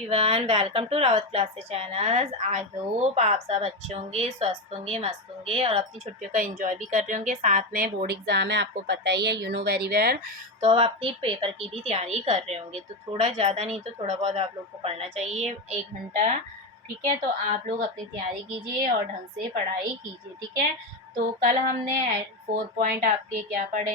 Everyone, welcome to Rawat classes channels. I hope आप सब अच्छे होंगे, स्वस्थ होंगे, मस्त होंगे और अपनी छुट्टियों का एंजॉय भी कर रहे होंगे। साथ में बोर्ड एग्जाम है, आपको पता ही है, यू नो वेरी वेल। तो अब अपनी पेपर की भी तैयारी कर रहे होंगे, तो थोड़ा ज़्यादा नहीं तो थोड़ा बहुत आप लोग को पढ़ना चाहिए, 1 घंटा। ठीक है, तो आप लोग अपनी तैयारी कीजिए और ढंग से पढ़ाई कीजिए। ठीक है, तो कल हमने 4 पॉइंट आपके क्या पढ़े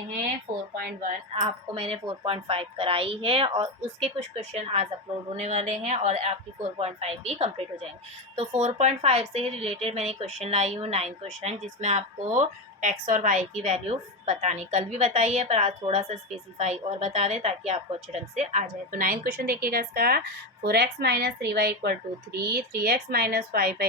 हैं, 4.1 आपको मैंने 4.5 कराई है और उसके कुछ क्वेश्चन आज अपलोड होने वाले हैं और आपकी 4.5 भी कंप्लीट हो जाएंगे। तो 4.5 से रिलेटेड मैंने क्वेश्चन लाई हूँ 9 क्वेश्चन, जिसमें आपको एक्स और वाई की वैल्यू बतानी, कल भी बताई है पर आज थोड़ा सा स्पेसिफाई और बता दें ताकि आपको अच्छे ढंग से आ जाए। तो 9 क्वेश्चन देखिएगा इसका। 4x minus 3y equal to 3, 3x minus 5y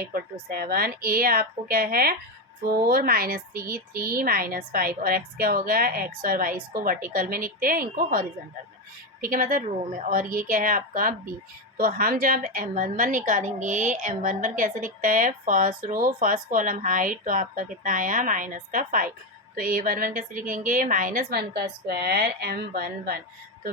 equal to 7। A आपको क्या है 4 माइनस 3, 3 माइनस 5 और x क्या हो गया x और y। इसको वर्टिकल में लिखते हैं, इनको हॉरिजॉन्टल में। ठीक है, मतलब रो में। और ये क्या है आपका b। तो हम जब m11 निकालेंगे, m11 कैसे लिखता है, first row first column height, तो आपका कितना आया -5। तो a11 कैसे लिखेंगे, -1 का स्क्वायर m11, तो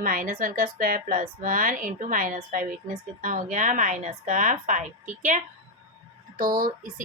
-1 का स्क्वायर +1 इंटू -5, इट मीन्स कितना हो गया -5। ठीक है, तो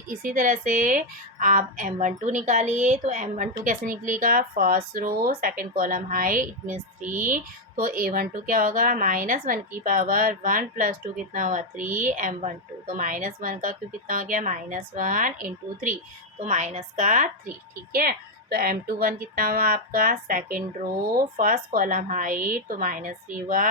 इसी तरह से आप m12 निकालिए। तो m12 कैसे निकलेगा, first row second column height, it means 3। तो a12 क्या होगा, -1 की पावर 1 + 2 कितना हुआ 3 m12। तो -1 का क्यों कितना हो गया -1 इंटू 3, तो -3। ठीक है, तो m21 कितना हुआ आपका second row first column height, तो -3 हुआ।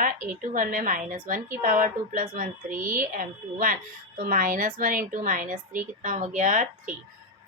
a21 में -1 की पावर 2 + 1 3 m21, तो -1 इंटू -3 कितना हो गया 3।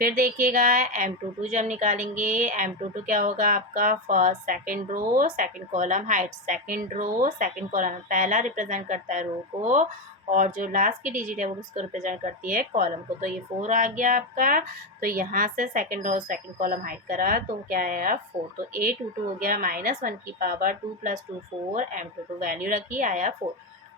फिर देखिएगा m22 जब निकालेंगे, m22 क्या होगा आपका first second row second column height, second row second column, पहला रिप्रेजेंट करता है रो को और जो लास्ट की डिजिट है वो उसको रिप्रेजेंट करती है कॉलम को। तो ये 4 आ गया आपका। तो यहाँ से second row second column height करा तो क्या आया 4। तो a22 हो गया -1 की पावर 2 + 2 4, m22 वैल्यू रखी आया 4।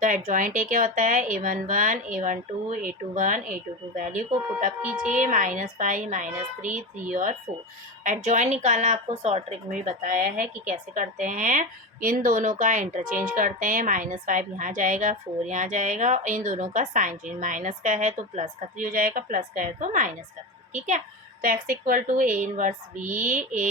तो एडजॉइंट ए क्या होता है, a11 a12 a21 a22, value को पुटअप कीजिए, -5 -3 3 और 4। एडजॉइंट निकालना आपको शॉर्ट ट्रिक में भी बताया है कि कैसे करते हैं। इन दोनों का इंटरचेंज करते हैं, -5 यहाँ जाएगा 4 यहाँ जाएगा, और इन दोनों का साइन चेंज, माइनस का है तो प्लस का 3 हो जाएगा, प्लस का है तो माइनस का 3। ठीक है, तो x equal to A inverse B, A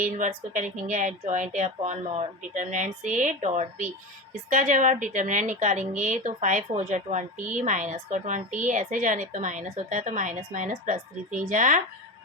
inverse को क्या लिखेंगे, एडजॉइंट ए अपॉन डिटरमिनेंट से डॉट बी। इसका जब आप डिटरमिनेंट निकालेंगे तो 5 4 जा 20 माइनस का 20, ऐसे जाने पे माइनस होता है तो माइनस माइनस +3 3 जा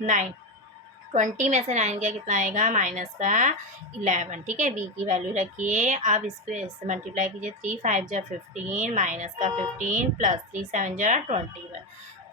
9, 20 में से 9 गया कितना आएगा -11। ठीक है, बी की वैल्यू रखिए। अब इस पे इससे मल्टीप्लाई कीजिए, 3 5 जा 15 माइनस का 15 + 3 7 जा 21,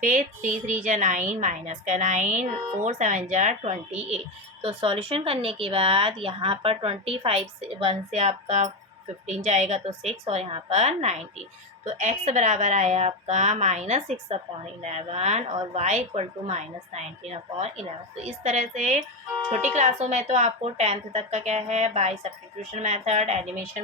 फिर 3 3 जा 9 माइनस का 9, 4 7 जा 28। तो सॉल्यूशन करने के बाद यहाँ पर 25 से 1 से आपका 15 जाएगा तो 6 और यहाँ पर 19। तो x बराबर आया आपका -6/11 और y इक्वल टू -19/11। तो इस तरह से छोटी क्लासों में तो आपको 10th तक का क्या है, by substitution method, elimination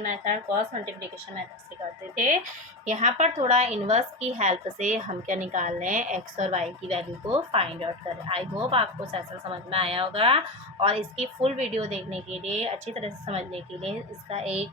method, cross multiplication method से करते थे। यहाँ पर थोड़ा इन्वर्स की हेल्प से हम क्या निकाल रहे हैं, x और y की वैल्यू को फाइंड आउट करें। आई होप आपको सेशन समझ में आया होगा और इसकी फुल वीडियो देखने के लिए, अच्छी तरह से समझने के लिए, इसका एक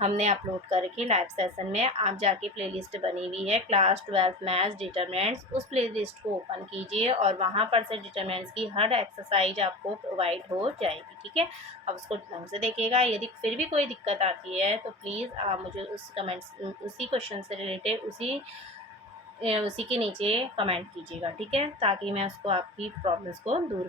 हमने अपलोड करके लाइव सेशन में आप जाके प्लेलिस्ट बनी हुई है क्लास 12th मैथ्स डिटरमिनेंट्स, उस प्लेलिस्ट को ओपन कीजिए और वहाँ पर से डिटरमिनेंट्स की हर एक्सरसाइज आपको प्रोवाइड हो जाएगी। ठीक है, अब उसको ढंग से देखिएगा। यदि फिर भी कोई दिक्कत आती है तो प्लीज़ आप मुझे उस कमेंट्स उसी क्वेश्चन से रिलेटेड उसी के नीचे कमेंट कीजिएगा। ठीक है, ताकि मैं उसको आपकी प्रॉब्लम्स को दूर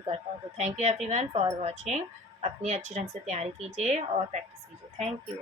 कर पाऊँ। तो thank you everyone for watching. अपनी अच्छी ढंग से तैयारी कीजिए और प्रैक्टिस कीजिए। Thank you.